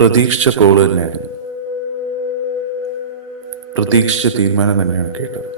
പ്രതീക്ഷിച്ച കോള് തന്നെയായിരുന്നു. പ്രതീക്ഷിച്ച തീരുമാനം തന്നെയാണ് കേട്ടത്.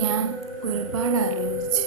ഞാൻ ഒരുപാട് ആലോചിച്ചു.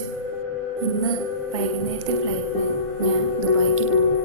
ഇന്ന് വൈകുന്നേരത്തെ ഫ്ലൈറ്റിന് ഞാൻ ദുബായിക്ക് പോകും.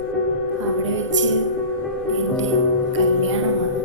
അവിടെ വെച്ച് എൻ്റെ കല്യാണമാണ്.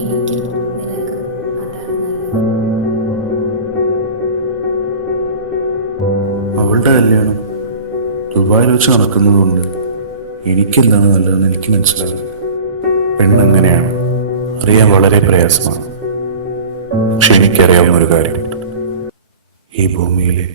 എനിക്കും നിനക്കും അതാണ് നല്ലത്. അവളുടെ കല്യാണം ദുബായിൽ വെച്ച് നടക്കുന്നതുകൊണ്ട് എനിക്കെന്താണ് നല്ലതെന്ന് എനിക്ക് മനസ്സിലാകും. പെണ്ണെങ്ങനെയാണ് അറിയാൻ വളരെ പ്രയാസമാണ്. പക്ഷെ എനിക്കറിയാവുന്ന ഒരു കാര്യമുണ്ട്. ഈ ഭൂമിയിലെ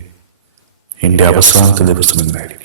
എൻ്റെ അവസാനത്തെ ദിവസം എന്നായിരിക്കും.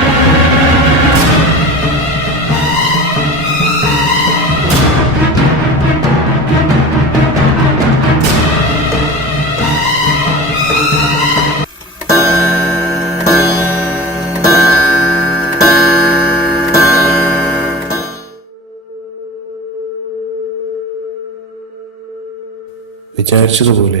വിചാരിച്ചതുപോലെ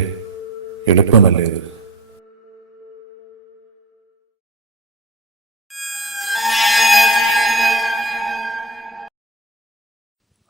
എളുപ്പമല്ല ഇത്.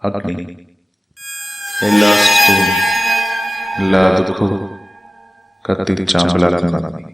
അഗ്നി എല്ലാ സുഖവും എല്ലാ ദുഃഖവും കത്തിച്ചാമ്പലാക്കുന്ന നന്ദി.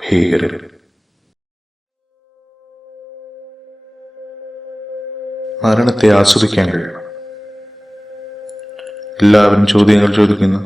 ഭീകരർ മരണത്തെ ആസ്വദിക്കാൻ കഴിയണം. എല്ലാവരും ചോദ്യങ്ങൾ ചോദിക്കുന്ന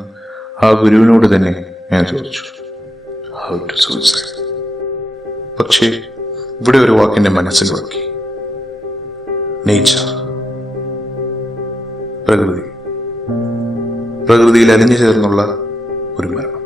ആ ഗുരുവിനോട് തന്നെ ഞാൻ ചോദിച്ചു, ഹൗ ടു സൂയിസൈഡ്. പക്ഷേ ഇവിടെ ഒരു വാക്കിന്റെ മനസ്സിൽ വക്കി, നേച്ചർ, പ്രകൃതി, പ്രകൃതിയിൽ അലിഞ്ഞു ചേർന്നുള്ള ഒരു മരണം.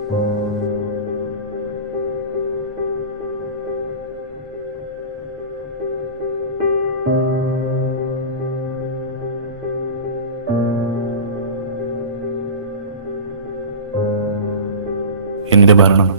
എൻ്റെ മരണം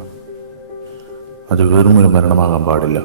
അത് വെറും ഒരു മരണമാകാൻ പാടില്ല.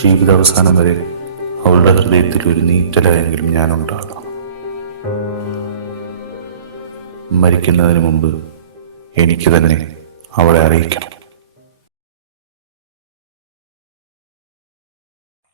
ജീവിതാവസാനം വരെ അവളുടെ ഹൃദയത്തിൽ ഒരു നീറ്റലായെങ്കിലും ഞാനുണ്ടാകണം. മരിക്കുന്നതിന് മുമ്പ് എനിക്ക് തന്നെ അവളെ അറിയിക്കണം.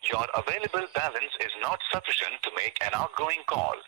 Your available balance is not sufficient to make an outgoing call.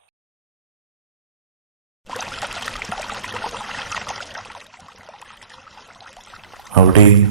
അവിടെയും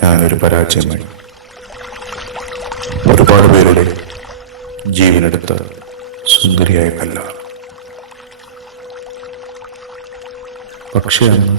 ഞാനൊരു പരാജയമായി. ഒരുപാട് പേരുടെ ജീവനെടുത്ത സുന്ദരിയായ കല്ലാണ്. പക്ഷേ അന്ന്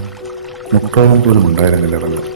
മുട്ടോളം പോലും ഉണ്ടായിരുന്നില്ല വെള്ളം.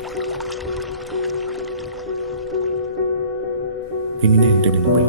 പിന്നെ എൻ്റെ മുമ്പിൽ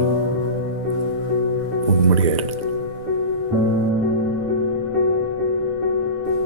പൊന്മുടിയായിരുന്നു.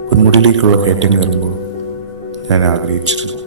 പൊന്മുടിയിലേക്കുള്ള കയറ്റം കയറുമ്പോൾ ഞാൻ ആഗ്രഹിച്ചിരുന്നു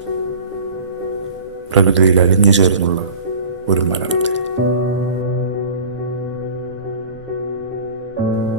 പ്രകൃതിയിൽ അലിഞ്ഞു ചേർന്നുള്ള ഒരു മരണത്തെ.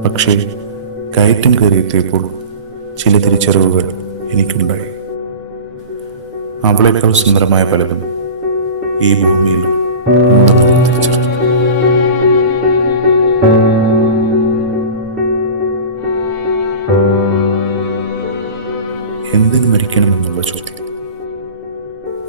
പക്ഷേ കയറ്റം കയറിയെത്തിയപ്പോൾ ചില തിരിച്ചറിവുകൾ എനിക്കുണ്ടായി. അവളേക്കാൾ സുന്ദരമായ പലതും ഈ ഭൂമിയിൽ ഉണ്ടെന്ന് തിരിച്ചറിഞ്ഞു. എന്തിനു മരിക്കണമെന്നുള്ള ചോദ്യം,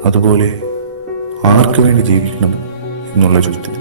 അതുപോലെ ആർക്ക് വേണ്ടി ജീവിക്കണം എന്നുള്ള ചോദ്യം,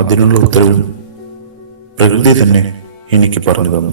അതിനുള്ള ഉത്തരവും പ്രകൃതി തന്നെ എനിക്ക് പറഞ്ഞു തന്നു.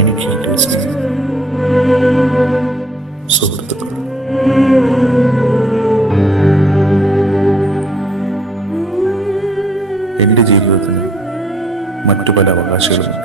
എനിക്ക് കിട്ടിയ സ്നേഹം, സുഹൃത്തുക്കൾ, എൻ്റെ ജീവിതത്തിന് മറ്റു പല അവകാശങ്ങളുമുണ്ട്.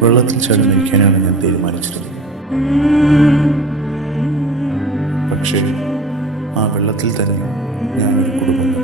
വെള്ളത്തിൽ ചാടി മരിക്കാനാണ് ഞാൻ തീരുമാനിച്ചിരുന്നത്. പക്ഷേ ആ വെള്ളത്തിൽ തന്നെ ഞാൻ ഒരു കുടുംബം കണ്ടു.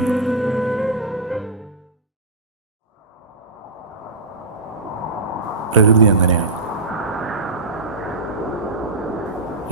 പ്രകൃതി അങ്ങനെയാണ്.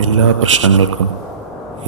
എല്ലാ പ്രശ്നങ്ങൾക്കും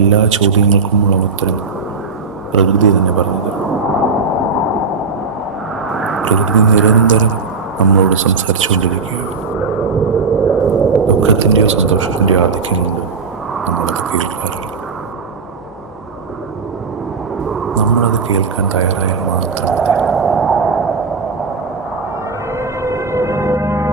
എല്ലാ ചോദ്യങ്ങൾക്കുമുള്ള ഉത്തരം പ്രകൃതി തന്നെ പറഞ്ഞു തരും. പ്രകൃതി നിരന്തരം നമ്മളോട് സംസാരിച്ചുകൊണ്ടിരിക്കുകയാണ്. ദുഃഖത്തിൻ്റെയോ സന്തോഷത്തിൻ്റെയോ ആധിക്യം കൊണ്ട് നമ്മളത് കേൾക്കാറില്ല. നമ്മളത് കേൾക്കാൻ തയ്യാറായാൽ മാത്രം മതി.